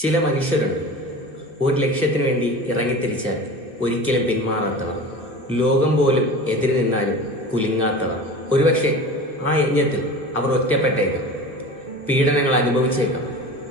ചില മനുഷ്യരുണ്ട്, ഒരു ലക്ഷ്യത്തിനു വേണ്ടി ഇറങ്ങിത്തിരിച്ചാൽ ഒരിക്കലും പിന്മാറാത്തവർ, ലോകം പോലും എതിര് നിന്നാലും കുലുങ്ങാത്തവർ. ഒരുപക്ഷെ ആ യജ്ഞത്തിൽ അവർ ഒറ്റപ്പെട്ടേക്കാം, പീഡനങ്ങൾ അനുഭവിച്ചേക്കാം.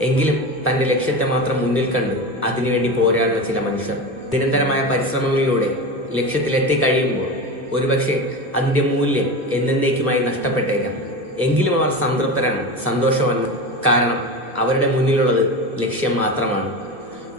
എങ്കിലും തന്റെ ലക്ഷ്യത്തെ മാത്രം മുന്നിൽ കണ്ട് അതിനുവേണ്ടി പോരാടുന്ന ചില മനുഷ്യർ നിരന്തരമായ പരിശ്രമങ്ങളിലൂടെ ലക്ഷ്യത്തിലെത്തിക്കഴിയുമ്പോൾ ഒരുപക്ഷെ അതിന്റെ മൂല്യം എന്നേക്കുമായി നഷ്ടപ്പെട്ടേക്കാം. എങ്കിലും അവർ സംതൃപ്തരാണ്, സന്തോഷമാണ്. കാരണം അവരുടെ മുന്നിലുള്ളത് ലക്ഷ്യം മാത്രമാണ്.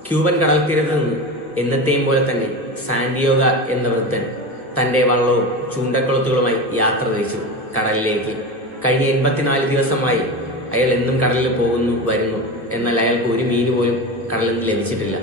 ക്യൂബൻ കടൽ തീരത്ത് നിന്ന് എന്നത്തെയും പോലെ തന്നെ സാന്റിയോഗ എന്ന വൃദ്ധൻ തന്റെ വള്ളവും ചൂണ്ടക്കുളത്തുകളുമായി യാത്ര തിരിച്ചു കടലിലേക്ക്. കഴിഞ്ഞ 84 ദിവസമായി അയാൾ എന്നും കടലിൽ പോകുന്നു വരുന്നു. എന്നാൽ അയാൾക്ക് ഒരു മീൻ പോലും കടലിൽ നിന്ന് ലഭിച്ചിട്ടില്ല.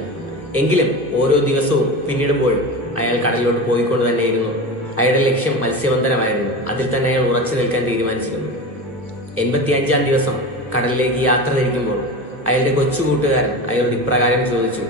എങ്കിലും ഓരോ ദിവസവും പിന്നിടുമ്പോഴും അയാൾ കടലിലോട്ട് പോയിക്കൊണ്ട് തന്നെയിരുന്നു. അയാളുടെ ലക്ഷ്യം മത്സ്യബന്ധനമായിരുന്നു. അതിൽ തന്നെ അയാൾ ഉറച്ചു നിൽക്കാൻ തീരുമാനിച്ചിരുന്നു. 85-ാം ദിവസം കടലിലേക്ക് യാത്ര തിരിക്കുമ്പോൾ അയാളുടെ കൊച്ചു കൂട്ടുകാരൻ അയാളോട് ഇപ്രകാരം ചോദിച്ചു,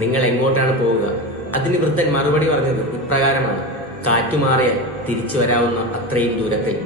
നിങ്ങൾ എങ്ങോട്ടാണ് പോവുക? അതിന് വൃദ്ധൻ മറുപടി പറഞ്ഞത് ഇപ്രകാരമാണ്, കാറ്റുമാറിയാൽ തിരിച്ചു വരാവുന്ന അത്രയും ദൂരത്തിൽ.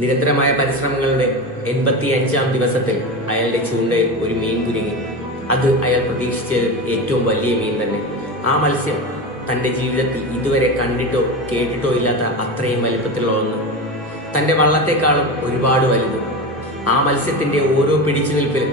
നിരന്തരമായ പരിശ്രമങ്ങളുടെ 85-ാം ദിവസത്തിൽ അയാളുടെ ചൂണ്ടയിൽ ഒരു മീൻ കുരുങ്ങി. അത് അയാൾ പ്രതീക്ഷിച്ചത് ഏറ്റവും വലിയ മീൻ തന്നെ. ആ മത്സ്യം തന്റെ ജീവിതത്തിൽ ഇതുവരെ കണ്ടിട്ടോ കേട്ടിട്ടോ ഇല്ലാത്ത അത്രയും വലിപ്പത്തിലുള്ള ഒന്ന്, തന്റെ വള്ളത്തെക്കാളും ഒരുപാട് വലുത്. ആ മത്സ്യത്തിന്റെ ഓരോ പിടിച്ചു നിൽപ്പിലും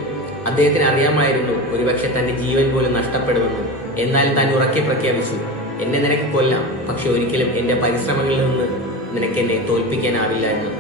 അദ്ദേഹത്തിന് അറിയാമായിരുന്നു ഒരുപക്ഷെ തന്റെ ജീവൻ പോലും നഷ്ടപ്പെടുമെന്ന്. എന്നാലും താൻ ഉറക്കെ പ്രഖ്യാപിച്ചു, എന്നെ നിനക്ക് കൊല്ലാം, പക്ഷെ ഒരിക്കലും എന്റെ പരിശ്രമങ്ങളിൽ നിന്ന് നിനക്ക് എന്നെ തോൽപ്പിക്കാനാവില്ല എന്ന്.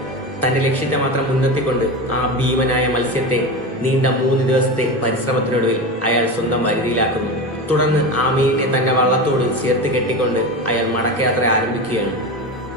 തന്റെ ലക്ഷ്യത്തെ മാത്രം മുൻനിർത്തിക്കൊണ്ട് ആ ഭീമനായ മത്സ്യത്തെ നീണ്ട 3 ദിവസത്തെ പരിശ്രമത്തിനൊടുവിൽ അയാൾ സ്വന്തം വരുതിയിലാക്കുന്നു. തുടർന്ന് ആ മീനിനെ തന്റെ വള്ളത്തോട് ചേർത്ത് കെട്ടിക്കൊണ്ട് അയാൾ മടക്കയാത്ര ആരംഭിക്കുകയാണ്.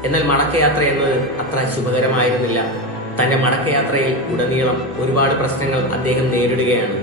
എന്നാൽ മടക്കയാത്ര എന്നത് അത്ര ശുഭകരമായിരുന്നില്ല. തന്റെ മടക്കയാത്രയിൽ ഉടനീളം ഒരുപാട് പ്രശ്നങ്ങൾ അദ്ദേഹം നേരിടുകയാണ്.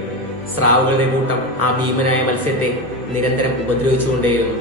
സ്രാവുകളുടെ കൂട്ടം ആ ഭീമനായ മത്സ്യത്തെ നിരന്തരം ഉപദ്രവിച്ചുകൊണ്ടേയിരുന്നു.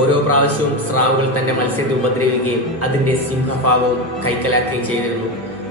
ഓരോ പ്രാവശ്യവും സ്രാവുകൾ തന്റെ മത്സ്യത്തെ ഉപദ്രവിക്കുകയും അതിന്റെ സിംഹഭാവവും കൈക്കലാക്കുകയും ചെയ്തിരുന്നു.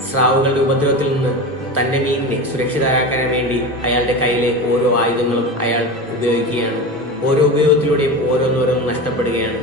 സ്രാവുകളുടെ ഉപദ്രവത്തിൽ നിന്ന് തന്റെ മീനിനെ സുരക്ഷിതരാക്കാൻ വേണ്ടി അയാളുടെ കയ്യിലെ ഓരോ ആയുധങ്ങളും അയാൾ ഉപയോഗിക്കുകയാണ്. ഓരോ ഉപയോഗത്തിലൂടെയും ഓരോന്നോരോന്നും നഷ്ടപ്പെടുകയാണ്.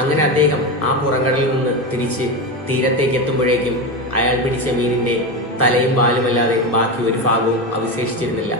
അങ്ങനെ അദ്ദേഹം ആ പുറംകടലിൽ നിന്ന് തിരിച്ച് തീരത്തേക്ക് എത്തുമ്പോഴേക്കും അയാൾ പിടിച്ച മീനിന്റെ തലയും വാലുമല്ലാതെ ബാക്കി ഒരു ഭാഗവും അവശേഷിച്ചിരുന്നില്ല.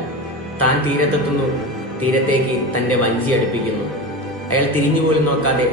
താൻ തീരത്തെത്തുന്നു. തീരത്തേക്ക് തന്റെ വഞ്ചി അടുപ്പിക്കുന്നു. അയാൾ തിരിഞ്ഞുപോലും നോക്കാതെ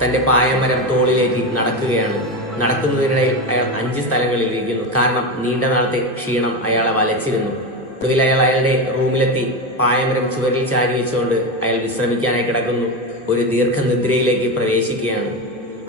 തന്റെ പായമരം തോളിലേക്ക് നടക്കുകയാണ്. നടക്കുന്നതിനിടയിൽ അയാൾ 5 സ്ഥലങ്ങളിൽ ഇരിക്കുന്നു. കാരണം നീണ്ട നാളത്തെ ക്ഷീണം അയാളെ വലച്ചിരുന്നു. ഒടുവിൽ അയാൾ അയാളുടെ റൂമിലെത്തി പായമരം ചുവരിൽ ചാരി വെച്ചുകൊണ്ട് അയാൾ വിശ്രമിക്കാനായി കിടക്കുന്നു. ഒരു ദീർഘനിദ്രയിലേക്ക് പ്രവേശിക്കുകയാണ്.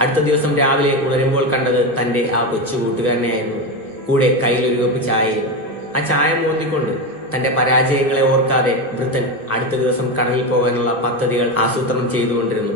അടുത്ത ദിവസം രാവിലെ ഉണരുമ്പോൾ കണ്ടത് തന്റെ ആ കൊച്ചു കൂട്ടുകാരനെയായിരുന്നു. കൂടെ കയ്യിലൊരു കപ്പ് ചായയും. ആ ചായ മോന്തിക്കൊണ്ട് തന്റെ പരാജയങ്ങളെ ഓർക്കാതെ വൃദ്ധൻ അടുത്ത ദിവസം കടലിൽ പോകാനുള്ള പദ്ധതികൾ ആസൂത്രണം ചെയ്തുകൊണ്ടിരുന്നു.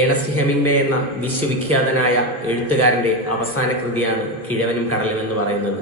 ഏണസ്റ്റ് ഹെമിംഗ്വേ എന്ന വിശ്വവിഖ്യാതനായ എഴുത്തുകാരന്റെ അവസാന കൃതിയാണ് കിഴവനും കടലും എന്ന് പറയുന്നത്.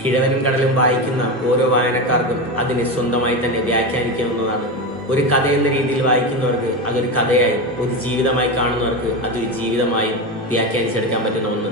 കിഴവനും കടലും വായിക്കുന്ന ഓരോ വായനക്കാർക്കും അതിനെ സ്വന്തമായി തന്നെ വ്യാഖ്യാനിക്കാവുന്നതാണ്. ഒരു കഥ എന്ന രീതിയിൽ വായിക്കുന്നവർക്ക് അതൊരു കഥയായി, ഒരു ജീവിതമായി കാണുന്നവർക്ക് അതൊരു ജീവിതമായി വ്യാഖ്യാനിച്ചെടുക്കാൻ പറ്റുന്ന ഒന്ന്.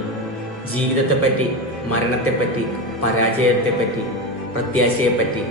ജീവിതത്തെപ്പറ്റി, മരണത്തെപ്പറ്റി, പരാജയത്തെപ്പറ്റി, പ്രത്യാശയെപ്പറ്റി,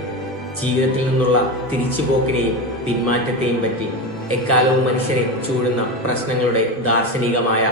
ജീവിതത്തിൽ നിന്നുള്ള തിരിച്ചുപോക്കിനെയും പിന്മാറ്റത്തെയും പറ്റി എക്കാലവും മനുഷ്യരെ ചൂടുന്ന പ്രശ്നങ്ങളുടെ ദാർശനികമായ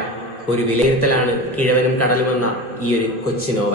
ഒരു വിലയിരുത്തലാണ് കിഴവനും കടലുമെന്ന ഈ ഒരു കൊച്ചു നോവൽ.